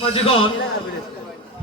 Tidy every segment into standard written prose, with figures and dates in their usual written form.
মাঝিগণ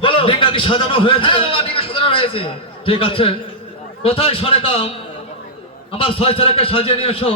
বলো ডিঙ্গা কি সাজানো হয়েছে? হ্যাঁ বাবা ডিঙ্গা সাজানো হয়েছে। ঠিক আছে, কোথায় সরেকাম আমার ছয় ছেলেকে সাজিয়ে নিয়ে এসো।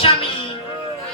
স্বামী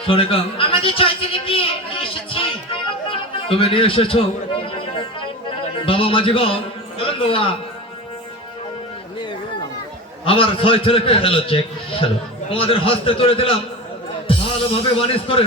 সরেকাম আমাদের ছয় ছেলেকে নিয়ে এসেছি। তুমি নিয়ে এসেছো বাবা মাঝিগণ। বলুন বাবা। আমার ছয় ছেলেকে হ্যালো চেক হ্যালো। তোমাদের হস্তে তুলে দিলাম, ভালোভাবে মানিস করে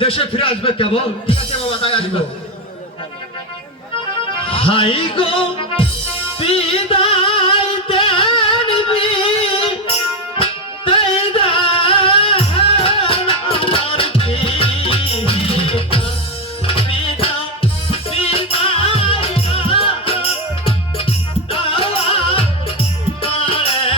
দেশে ফিরে আসবে কেবল। ঠিক আছে বাবা তাই আসবো। হাই গো বিদায় দেনবি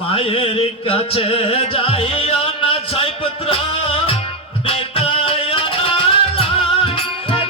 মায়ের কাছে যাইয়া না ছয় পুত্র বেটাইয়া না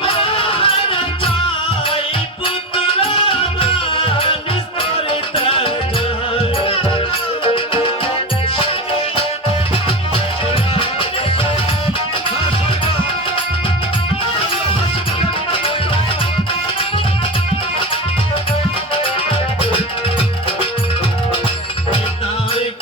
মায়ের ছয় পুত্র মানিস করিতে যায়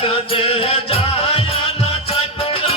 কাছে যায় না ছয় পুত্র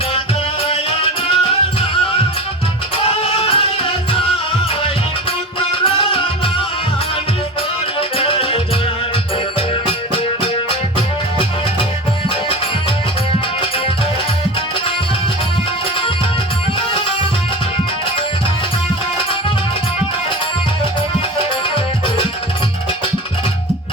বেটাইয়া না মায়ের ছয় পুত্র মানিস করিতে যায়।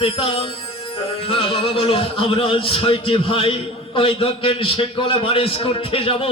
পিতা হ্যাঁ বাবা বলো। আমরা ছয়টি ভাই ওই দক্ষিণ সিংহলে বারিশ করতে যাব।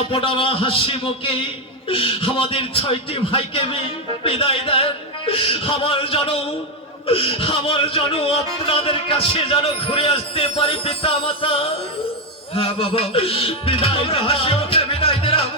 আপনারা হাসি মুখে আমাদের ছয়টি ভাইকে বিদায় দেন। আমার যেন আপনাদের কাছে যেন ঘুরে আসতে পারি পিতা মাতা। হ্যাঁ বাবা, বিদায় আমরা হাসি মুখে বিদায় দিলাম,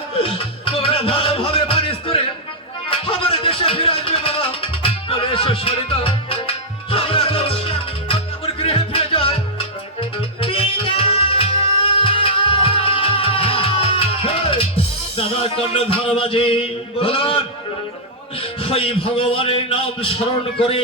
তোমরা ভালোভাবে মানিস করে আমার দেশে ফিরে আসবে বাবা। চলে এসো সরিতা, আমরা তো আমার গৃহে ফিরে যাই। দাদা কর্ণধারবাজি বলুন। ওই ভগবানের নাম স্মরণ করে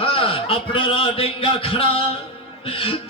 হ্যাঁ আপনারা ডেঙ্গা খাড়া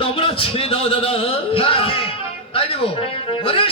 তোমরা ছেড়ে দাও দাদা। হ্যাঁ তাই দেবো। ওরে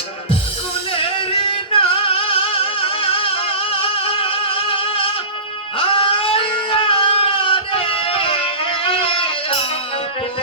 কুলের না আয়া রে আপন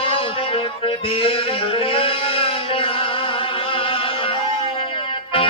বেলা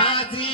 আজি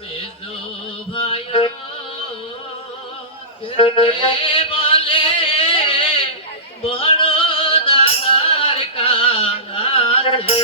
মেজো ভাইয়া কে বলে বড় দাদার কাছে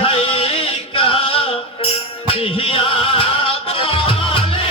भाई का हिया बोले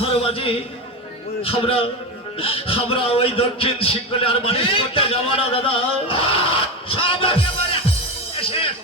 ধরবাজি আমরা ওই দক্ষিণ শিঙ্গলে আর মানুষ করতে যাবো না দাদা। সব একেবারে শেষ।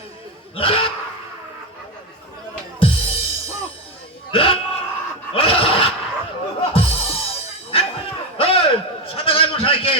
সদাগর মশাই কে?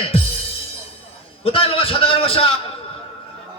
কোথায় বাবা সদাগর মশা?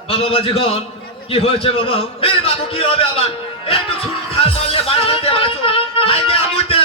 বাবা বাজিগণ কি হয়েছে বাবা? এই বাবু কি হবে আবার? একটু ছুরি খাল বললে বাড়ি যেতে পারছো। হাইতে আমুতে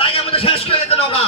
লাগে মতো শেষ করে দিতে নৌকা।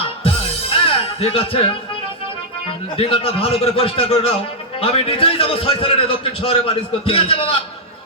হ্যাঁ ঠিক আছে, ডিঙ্গাটা ভালো করে পরিষ্কার করে নাও। আমি নিজেই যাবো ছয়সালের দক্ষিণ শহরে বালিশ করতে। ঠিক আছে বাবা,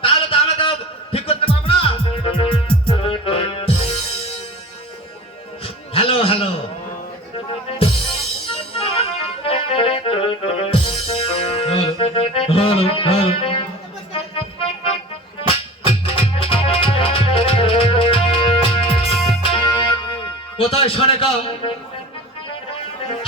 তাহলে তো আমরা তো ঠিক করতে পারবো না। হ্যালো হ্যালো, হ্যালো হ্যালো, কোথায় সনেকা?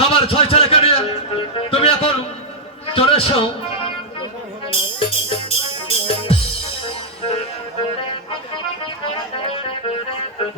আমার ছয় ছেলেকে নিয়ে তুমি এখন চলে এসো।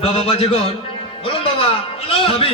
বাবা বাজিগর, বলুন বাবা। আমি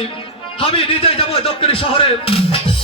আমি নিজেই যাবো দক্ষিণী শহরে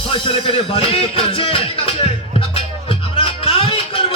ছয় ছেলেকে নিয়ে বাড়ি ঠিক করতে। আছে, ঠিক আছে। আমরা তাই করব।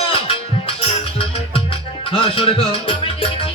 হ্যাঁ সরেকা, আমি দেখেছি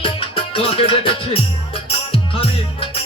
তোমাকে ডেকেছি। আমি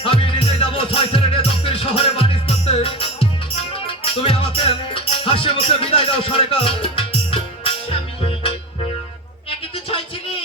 আমি নিজে যাবো ছয় ছেলে নিয়ে দক্ষিণ শহরে বাণিজ করতে। তুমি আমাকে হাসি মুখে বিদায় দাও সরেকা। স্বামী একে তো ছয় ছেলে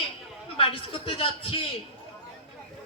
বাড়ি করতে যাচ্ছি,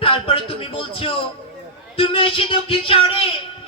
তারপরে তুমি বলছো তুমি এসে দক্ষিণ শহরে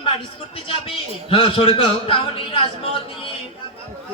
বাড়ি করতে যাবে। হ্যাঁ সরেকা, তাহলে এই রাজমহল নিয়ে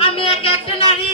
আমি একা একটা নারী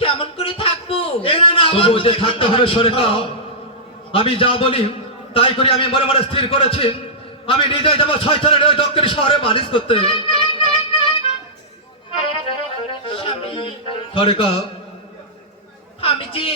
কেমন করে থাকবো? এই না না, আমার তবুও যে কথা থাকতে কিন্তু হবে রাখি। সরেকা। আমি যা বলি তাই করি। আমি মনে মনে স্থির করেছি আমি নিজেই যাবো ছয় ছেলে নিয়ে দক্ষিণ শহরে বাণিজ করতে। স্বামী সরেকা, আমি যে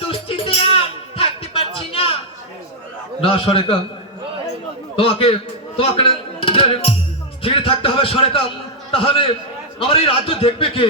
দুশ্চিন্তায় আর থাকতে পারছি না। না সরেকা, তোমাকে তোমাকে যে স্থির থাকতে হবে সরেকা। তাহলে আমার এই রাজ্য দেখবে কে?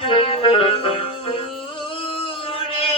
দূরে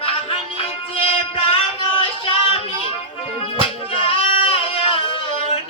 বাহানে যে প্রাণ স্বামী যায়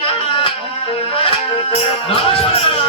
না। না সরেকা,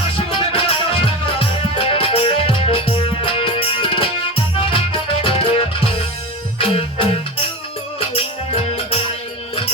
হাসি মুখে বিদায় দাও সরেকা।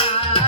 সরেকা,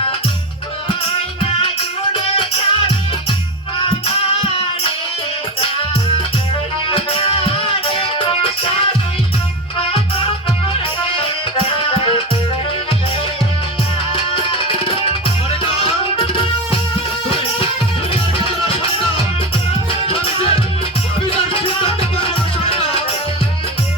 তুমি আর কেঁদো না সরেকা। আমি আর স্থির থাকতে পারবো না সরেকা।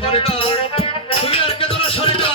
সরেকা, তুমি আর কেঁদো না সরেকা।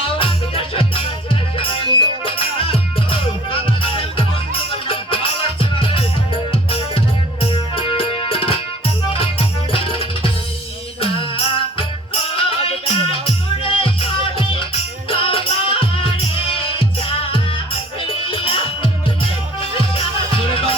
সরেকা,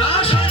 না সরেকা।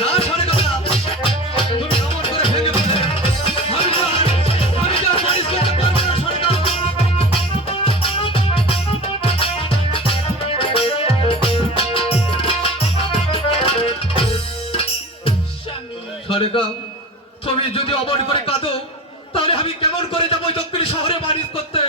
না সরেকা, তুমি এমন করে ভেঙে পড়লে আমি তো আর বাড়ি করতে পারবো না সরেকা। সরেকা, তুমি যদি অমন করে কাঁদো তাহলে আমি কেমন করে যাবো ওই দক্ষিণ শহরে বাণিজ করতে?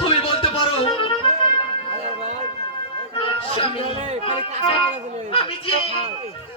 তুমি বলতে পারো। আমি যে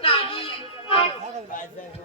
নারী,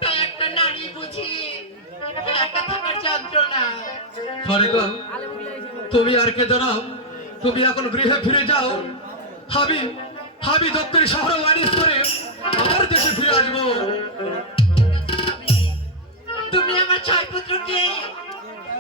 তাই একটা নারী বুঝি একা থাকার যন্ত্রণা। সরেকা, তুমি আর কে জানাও, তুমি এখন গৃহে ফিরে যাও। আমি আমি দক্ষিণ শহরে বাণিজ করে আমার দেশে ফিরে আসবো। তুমি আমার ছয় পুত্রকে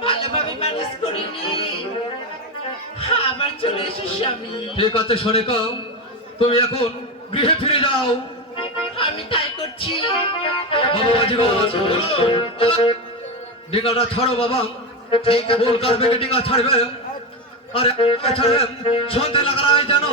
ভালোভাবে ম্যানেজ করিনি, আবার চলে এসো স্বামী। ঠিক আছে সরেকা, তুমি এখন গৃহে ফিরে যাও। আমি তাই করছি। বাবা বাজিগর, ডিঙাটা ছাড়ো বাবা। ঠিক আছে। ভুল কার বেগে ডিঙা ছাড়বে। আর সন্ধে লাগার যেন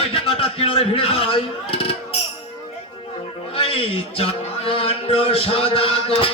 ওই টাকাটা কিনারে ভিড়ে যায়। ওই চন্দ্র সদাগর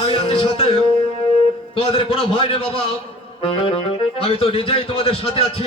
আমি আছি সাথে, তোমাদের কোনো ভয় নেই বাবা, আমি তো নিজেই তোমাদের সাথে আছি।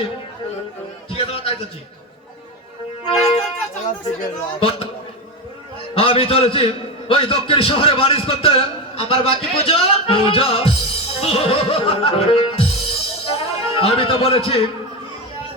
ঠিক আছে বাবা, তাই করছি। আমি চলেছি ওই দক্ষিণ শহরে বারিশ করতে। আমার বাকি পুজো পূজা আমি তো বলেছি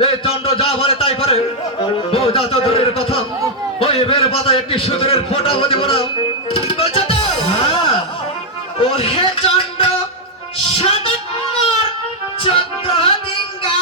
এই চন্দ্র যা বলে তাই করে। ও যা তো দূরের কথা, ওই বের পাতা একটি সুদূরের ফোটা দিব না। ঠিক বলছো তো? হ্যাঁ, ও হে চন্দ্র সদাগর চন্দ্র ডিঙ্গা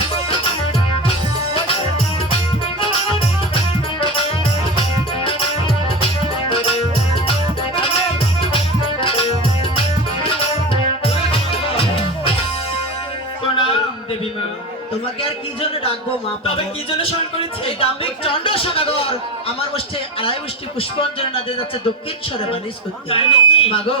আর কি জন্য ডাকবো মা? তবে কি জন্য স্মরণ করেছে? এই দাম্ভিক চন্দ্র সদাগর আমার মুষ্টি আড়াই মুষ্টি পুষ্পাঞ্জলি না দিয়ে যাচ্ছে দক্ষিণেশ্বরে বানিশ করতে। তাই নাকি? মা গো,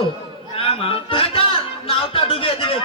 হ্যাঁ মা। এটা নাওটা ডুবিয়ে দিবে।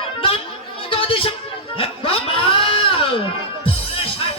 মা!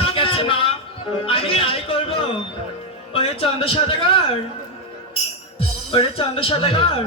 ঠিক আছে মা, আমি তাই করবো। ওরে চন্দ্র সদাগর, ওরে চন্দ্র সদাগর,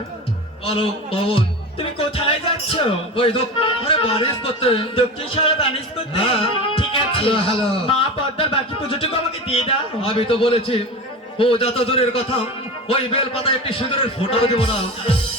বলো বাবন, তুমি কোথায় যাচ্ছ? ওই আরে বারিশ করতে। দক্ষিণেশ্বরে বানিশ করতে? হ্যাঁ। ঠিক আছে হ্যালো। মা, পদ্মার বাকি পুজোটুকু আমাকে দিয়ে দাও। আমি তো বলেছি ও যত দূরের কথা, ওই বেল পাতা একটি সিঁদুরের ফোঁটাও দিব না।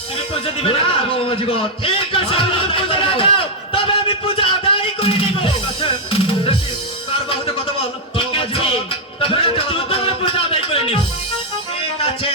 তুমি পুজো দিবে না? বাবা মাঝিগর, ঠিক আছে, আমি যদি পুজো না দাও, তবে আমি পূজা আদায় করে নেব। আছে দেখি কার বাহুতে কথা বল। ঠিক আছে, তবে আমি দ্রুত পূজা আদায় করে নেব। ঠিক আছে।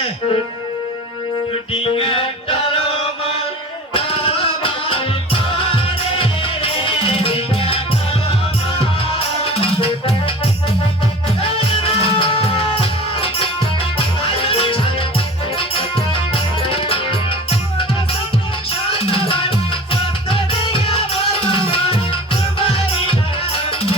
ঠিক একটা রোমান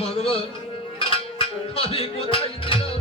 ভগবান, আমি কোথায় ছিলাম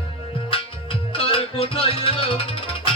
আর কোথায় এলাম,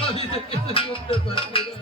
আমি তো কিছু করতে পারছি না।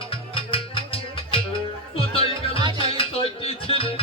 কোথায় গেল সেই 6টি ছেলে,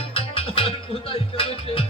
আর কোথায় গেল সেই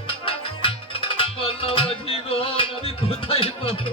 পাল্লা মাঝিগর, আমি কোথায় পাবো?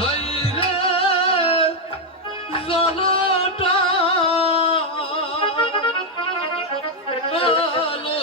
হাই রে জানাটা আলো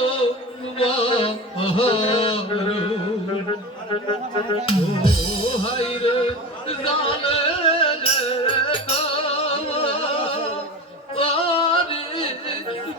ও হাই রে জালে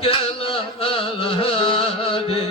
গেলা রে।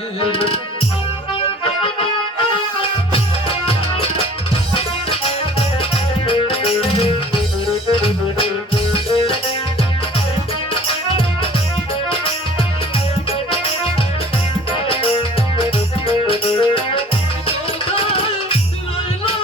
কোথায় রইলো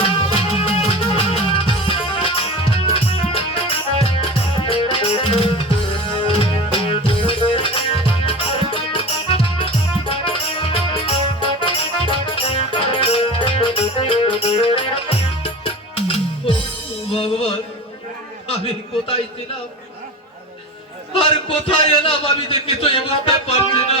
কোথায় এলাম আমি যে কিছুই বুঝতে পারছি না।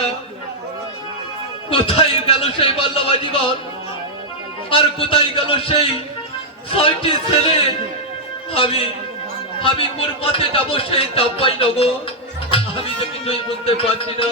কোথায় গেল সেই বাল্যবা জীবন, আর কোথায় গেল সেই 6টি ছেলে। আমি কোন পথে যাবো সেই চাপাই নগর, আমি যে কিছুই বুঝতে পারছি না।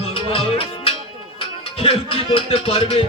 ভগবান, কেউ কি বলতে পারবে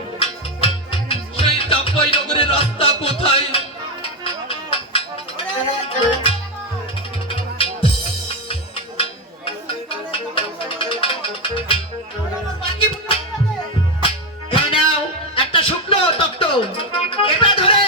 সেই চাপাই নগরের রাস্তা কোথায়? এই নাও একটা শুকনো তক্ত, এটা ধরে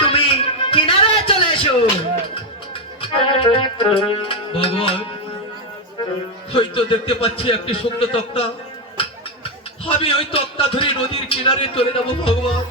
তুমি কিনারায় চলে এসো। ভগবান, হয়তো দেখতে পাচ্ছি একটি শুকনো তক্তা। আমি ওই তক্তা ধরে নদীর কিনারে চলে যাব। ভগবান,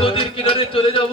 নদীর কিনারে চলে যাব।